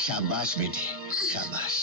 शाबाश बेटे, शाबाश।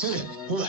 चल हुआ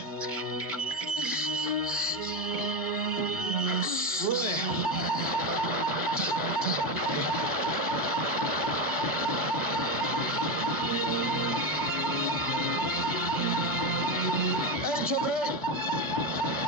छोकरे,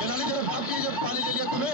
नाली जरा भाग के जब पानी ले लिया तुम्हें।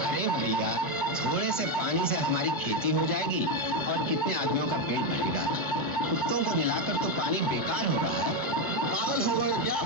अरे भैया, थोड़े से पानी से हमारी खेती हो जाएगी और कितने आदमियों का पेट भरेगा। कुत्तों को मिलाकर तो पानी बेकार हो रहा है। पागल हो गए क्या?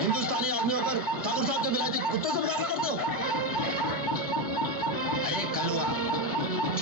हिंदुस्तानी आदमी होकर ठाकुर साहब के विलायती कुत्तों से मुकाबला करते हो? अरे कलवा,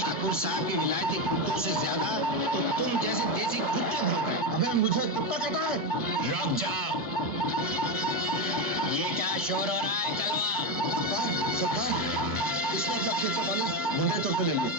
ठाकुर साहब के विलायती कुत्तों से ज्यादा तो तुम जैसे देसी कुत्ते भौंक रहे। अबे मुझे कुत्ता कहता है? रुक जाओ, ये क्या शोर हो रहा है कलवा? सरकार, इसने अपना खेत का पानी मुंडे तौर पे ले लिया।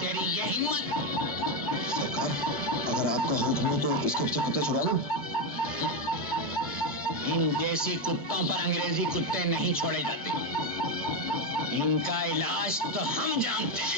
तेरी ये हिम्मत? सरकार, अगर आपका हुक्म हो तो इसके पीछे कुत्ते छुड़ा लो। इन देसी कुत्तों पर अंग्रेजी कुत्ते नहीं छोड़े जाते। इनका इलाज तो हम जानते हैं।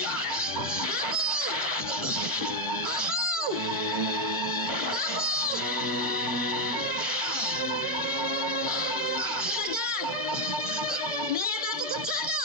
मेरे बाबू को छोड़ दो।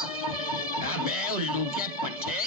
अबे उल्लू के पट्टे,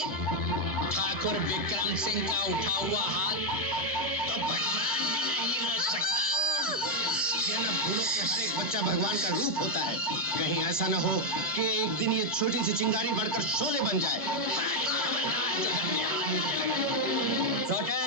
ठाकुर विक्रम सिंह का उठा हुआ हाथ तो भगवान भी नहीं रोक सकता। न भूलो कि हर एक बच्चा भगवान का रूप होता है। कहीं ऐसा न हो कि एक दिन ये छोटी सी चिंगारी बढ़कर शोले बन जाए। छोटे,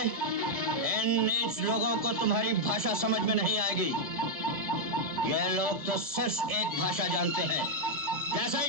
इन नीच लोगों को तुम्हारी भाषा समझ में नहीं आएगी। ये लोग तो सिर्फ एक भाषा जानते हैं। जैसे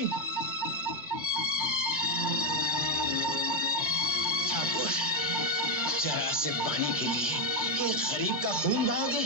ठाकुर, जरा से पानी के लिए एक गरीब का खून बहाओगे?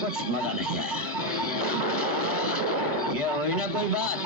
कुछ मजा नहीं आया। ये हुई ना कोई बात।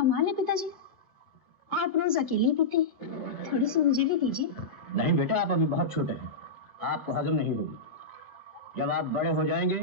कमाल है पिताजी, आप रोज अकेले पीते, थोड़ी सी मुझे भी दीजिए। नहीं बेटा, आप अभी बहुत छोटे हैं, आपको हजम नहीं होगी। जब आप बड़े हो जाएंगे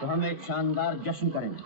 तो हम एक शानदार जश्न करेंगे।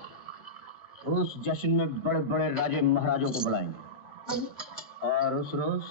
उस जश्न में बड़े बड़े राजे महाराजों को बुलाएंगे और उस रोज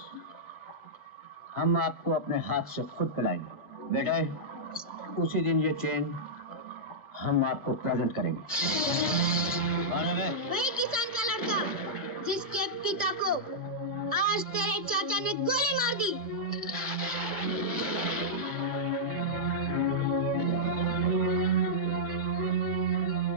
हम आपको अपने हाथ से खुद पिलाएंगे। बेटा, उसी दिन ये चेन हम आपको प्रेजेंट करेंगे। वही किसान का लड़का जिसके पिता को आज तेरे चाचा ने गोली मार दी।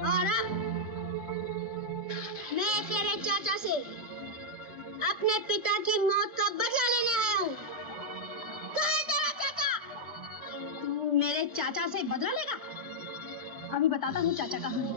और अब मैं तेरे चाचा से अपने पिता की मौत का बदला लेने आया हूँ। कहाँ है तेरा चाचा? तू मेरे चाचा से बदला लेगा? अभी बताता हूँ चाचा कहाँ है।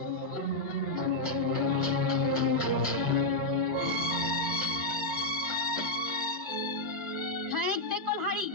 फेंक दे कुल्हाड़ी,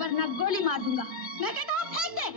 वरना गोली मार दूंगा। मैं कहता हूँ फेंक दे,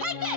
फेंक दे।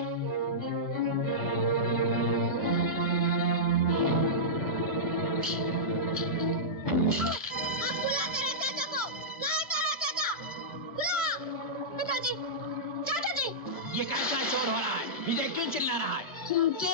जा रहा है? क्योंकि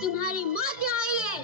तुम्हारी मौत यहाँ आई है।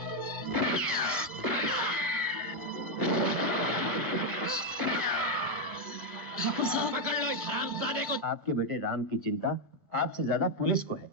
ठाकुर साहब, पकड़ लो इस हरामजादे को। आपके बेटे राम की चिंता आपसे ज्यादा पुलिस को है।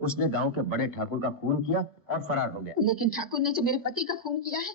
उसने गांव के बड़े ठाकुर का खून किया और फरार हो गया। लेकिन ठाकुर ने जो मेरे पति का खून किया है,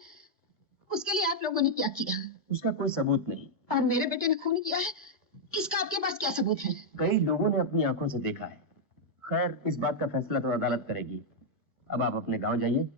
उसके लिए आप लोगों ने क्या किया? उसका कोई सबूत नहीं। और मेरे बेटे ने खून किया है, इसका आपके पास क्या सबूत है? कई लोगों ने अपनी आंखों से देखा है। खैर, इस बात का फैसला तो अदालत करेगी। अब आप अपने गांव जाइए।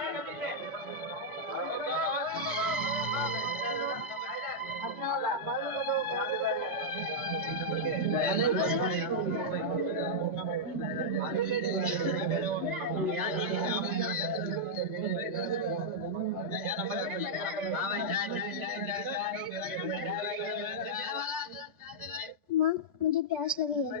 माँ, मुझे प्यास लगी है।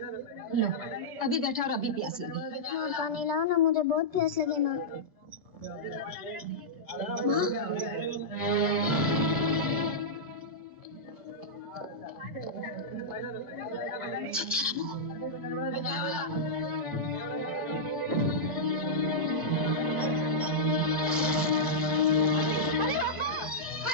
लो, अभी बैठा और अभी प्यास लगी। माँ, पानी लाओ ना, मुझे बहुत प्यास लगी माँ।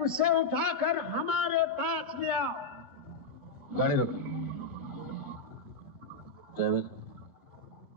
उसे उठाकर हमारे पास ले आओ। गाड़ी रोको। ड्राइवर,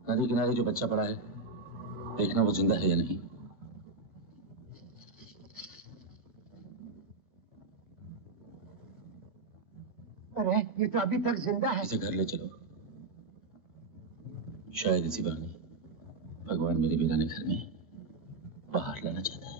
नदी किनारे जो बच्चा पड़ा है, देखना वो जिंदा है या नहीं। अरे, ये तो अभी तक जिंदा है। इसे घर ले चलो। शायद इसी बहाने भगवान मेरे वीराने घर में बाहर लाना चाहता है।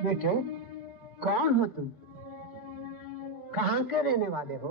बेटे, कौन हो तुम? कहाँ के रहने वाले हो?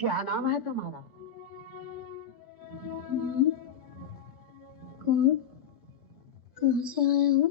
क्या नाम है तुम्हारा? कौन? कहाँ से आया हूँ?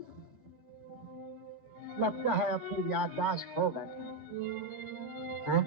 लगता है अपनी याददाश्त खो बैठे हैं।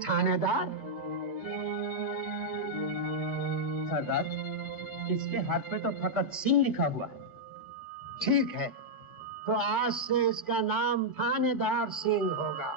थानेदार? सरदार, इसके हाथ पे तो फकत सिंह लिखा हुआ है। ठीक है, तो आज से इसका नाम थानेदार सिंह होगा।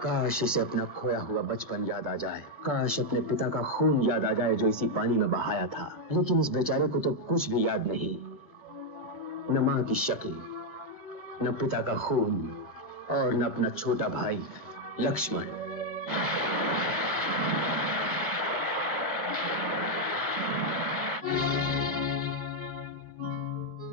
काश इसे अपना खोया हुआ बचपन याद आ जाए। काश अपने पिता का खून याद आ जाए जो इसी पानी में बहाया था। लेकिन इस बेचारे को तो कुछ भी याद नहीं। न मां की शक्ल, न पिता का खून और न अपना छोटा भाई लक्ष्मण।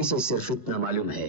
इसे सिर्फ इतना मालूम है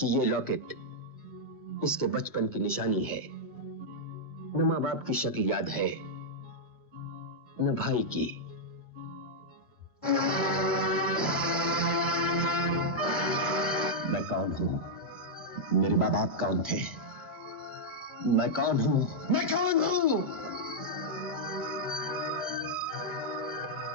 कि ये लॉकेट इसके बचपन की निशानी है। न मां बाप की शक्ल याद है, न भाई की। हूं। मेरे बाप आप कौन थे? मैं कौन हूं? मैं कौन हूं?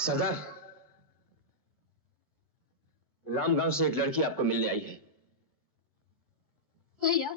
सरदार, रामगांव से एक लड़की आपको मिलने आई है। भैया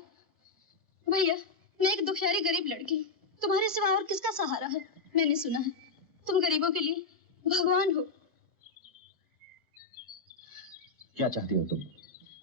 भैया, मैं एक दुखियारी गरीब लड़की, तुम्हारे सिवा और किसका सहारा है? मैंने सुना है तुम गरीबों के लिए भगवान हो। क्या चाहती हो तुम?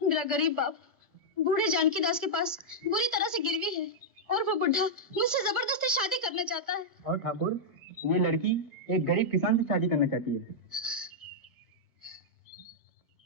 मेरा गरीब बाप बूढ़े जानकी दास के पास बुरी तरह से गिरवी है और वो बुढ़ा मुझसे जबरदस्ती शादी करना चाहता है। और ठाकुर, ये लड़की एक गरीब किसान से शादी करना चाहती है।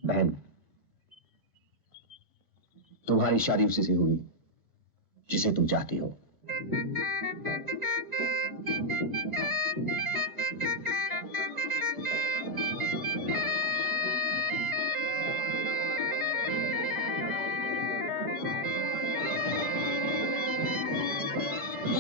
बहन, तुम्हारी शादी उसी से हुई जिसे तुम चाहती हो।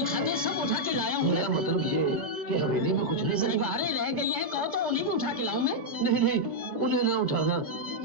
खाते सब उठा के लाया हूँ। मेरा मतलब ये कि हवेली में कुछ नहीं बनी। दीवारें रह गई हैं, कहो तो उन्हीं में उठा के लाऊं मैं। नहीं, उन्हें ना उठाना।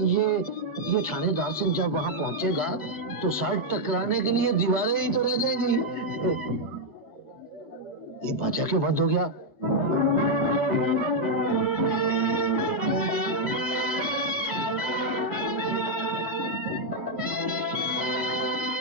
ये थानेदार सिंह जब वहां पहुंचेगा तो साइड टकराने के लिए दीवारें ही तो रह जाएंगी। ये बाजा क्यों बंद हो गया?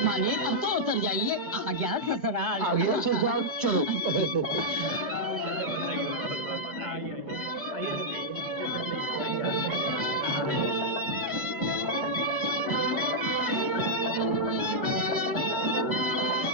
मालिक अब तो उतर जाइए। आ गया ससुराल। आ गया ससुराल, चलो।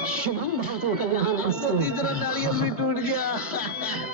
शुभम भवतु कल्याणमस्तु। तीसरा नारियल भी टूट गया।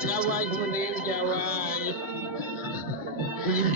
शाबाश मुनीर, शाबाश।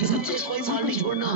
किसी से कोई माल नहीं छोड़ना।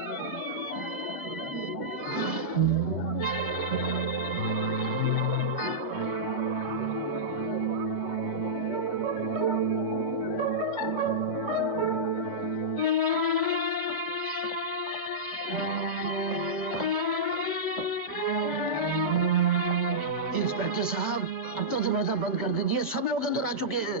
इंस्पेक्टर साहब, अब तो दरवाजा बंद कर दीजिए, सब लोग अंदर आ चुके हैं।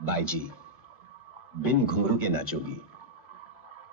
बाई जी, बिन घुंघरू के नाचोगी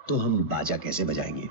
तो हम बाजा कैसे बजाएंगे?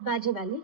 बाजे वाले,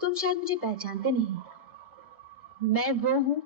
तुम शायद मुझे पहचानते नहीं। मैं वो हूं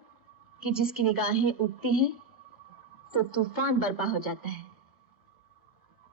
कि जिसकी निगाहें उठती हैं तो तूफान बर्पा हो जाता है,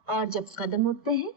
और जब कदम उठते हैं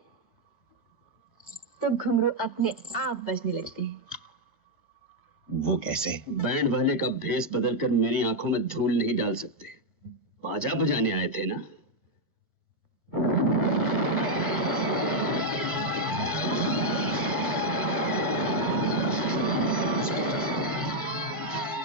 तो घुंघरू अपने आप बजने लगते हैं। वो कैसे? बैंड वाले का भेष बदलकर मेरी आंखों में धूल नहीं डाल सकते। बाजा बजाने आए थे ना।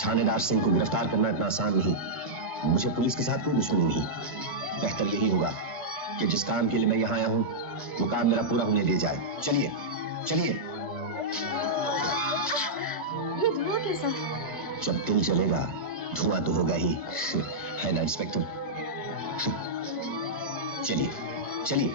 थानेदार सिंह को गिरफ्तार करना इतना आसान नहीं। मुझे पुलिस के साथ कोई दुश्मनी नहीं। बेहतर यही होगा कि जिस काम के लिए मैं यहाँ आया हूँ वो काम मेरा पूरा होने दिया जाए। चलिए चलिए। ये धुआं कैसा? जब दिल जलेगा धुआं तो होगा ही, है ना इंस्पेक्टर? चलिए चलिए।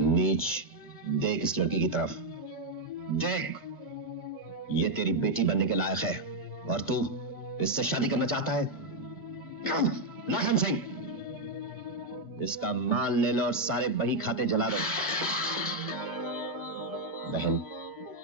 नीच, देख इस लड़की की तरफ। देख, ये तेरी बेटी बनने के लायक है और तू इससे शादी करना चाहता है? लखन सिंह, इसका माल ले लो और सारे बही खाते जला दो। बहन,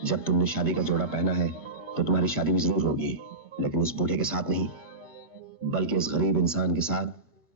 जब तुमने शादी का जोड़ा पहना है तो तुम्हारी शादी भी जरूर होगी, लेकिन उस बूढ़े के साथ नहीं, बल्कि उस गरीब इंसान के साथ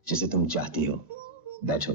जिसे तुम चाहती हो। बैठो।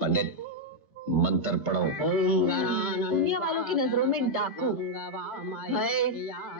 पंडित, मंत्र पढ़ो। दुनिया वालों की नजरों में डाकू है,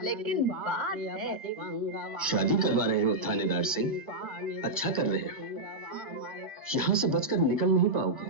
लेकिन बात है। शादी करवा रहे हो थानेदार सिंह, अच्छा कर रहे हो। यहाँ से बचकर निकल नहीं पाओगे।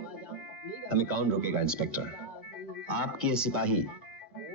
हमें कौन रोकेगा इंस्पेक्टर? आपके ये सिपाही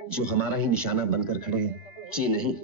जो हमारा ही निशाना बनकर खड़े हैं। जी नहीं,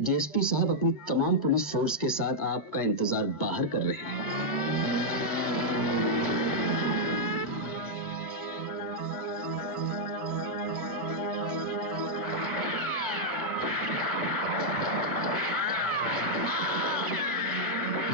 डीएसपी साहब अपनी तमाम पुलिस फोर्स के साथ आपका इंतजार बाहर कर रहे हैं।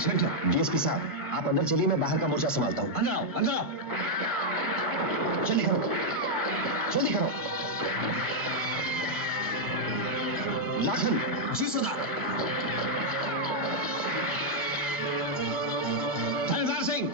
इंस्पेक्टर, डीएसपी साहब, आप अंदर चलिए, मैं बाहर का मोर्चा संभालता हूँ। अंदर आओ, अंदर आओ। जल्दी करो, जल्दी करो। लाखन। जी सरदार। थानेदार सिंह,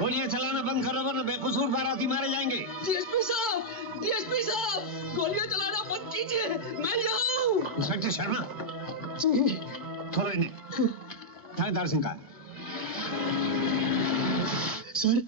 गोलियां चलाना बंद करो वरना बेकसूर बाराती मारे जाएंगे। डीएसपी साहब, गोलियां चलाना बंद कीजिए, मैं यहाँ हूँ। इंस्पेक्टर शर्मा, खोलो इन्हें। थानेदार सिंह कहाँ है? सर,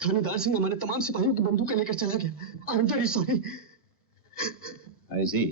थानेदार सिंह हमारे तमाम सिपाहियों की बंदूकें लेकर चला गया। I am very sorry. I see.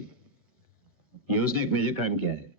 ये उसने एक मेजर क्राइम किया है।